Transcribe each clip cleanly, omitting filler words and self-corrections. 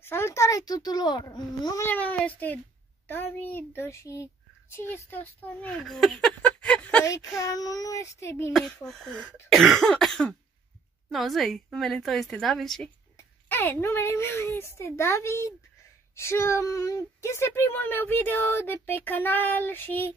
Salutare tuturor! Numele meu este David și ce este asta negru? Că ecranul nu este bine făcut. No, zi, numele tău este David și? Numele meu este David și este primul meu video de pe canal și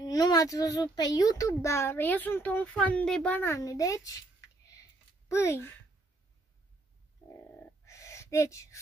nu m-ați văzut pe YouTube, dar eu sunt un fan de banane, deci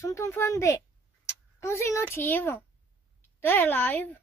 sunt un fan de un zi nocivă, de live,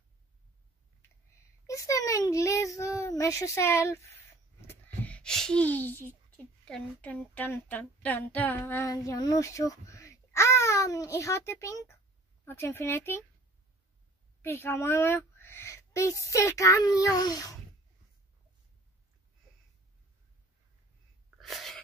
este în engleză, Mesh Yourself și eu nu știu, e Hot Pink, Max Infinity, Pisica mea,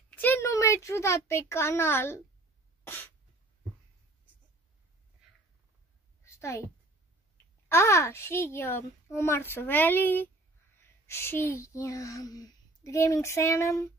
ce nume ciudat pe canal. Stai. Și Omar Saveli și The Gaming Sanam.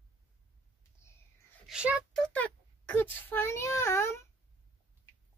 Și atâta câți fani am.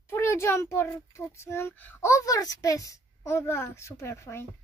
Pure Jumper puțin. Overspace. Da, super fain.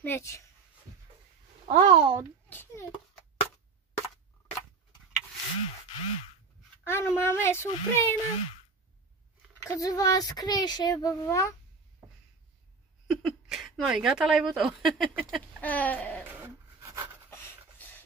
Deci. Cine? Anuma mea supremă. Câțiva screște, băba. Nu, e gata live-ul tău.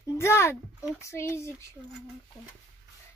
Da, o să-i zic și eu acum.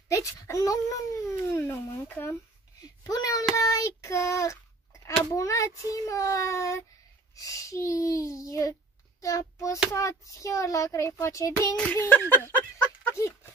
Deci, nu mâncăm. Pune un like, abonați-mă și apăsați ăla care face ding ding.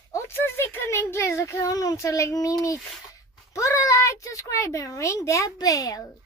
O să zic în engleză că eu nu înțeleg nimic. Put a like, subscribe and ring that bell.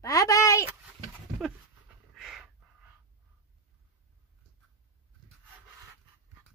Bye bye.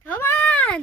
Come on.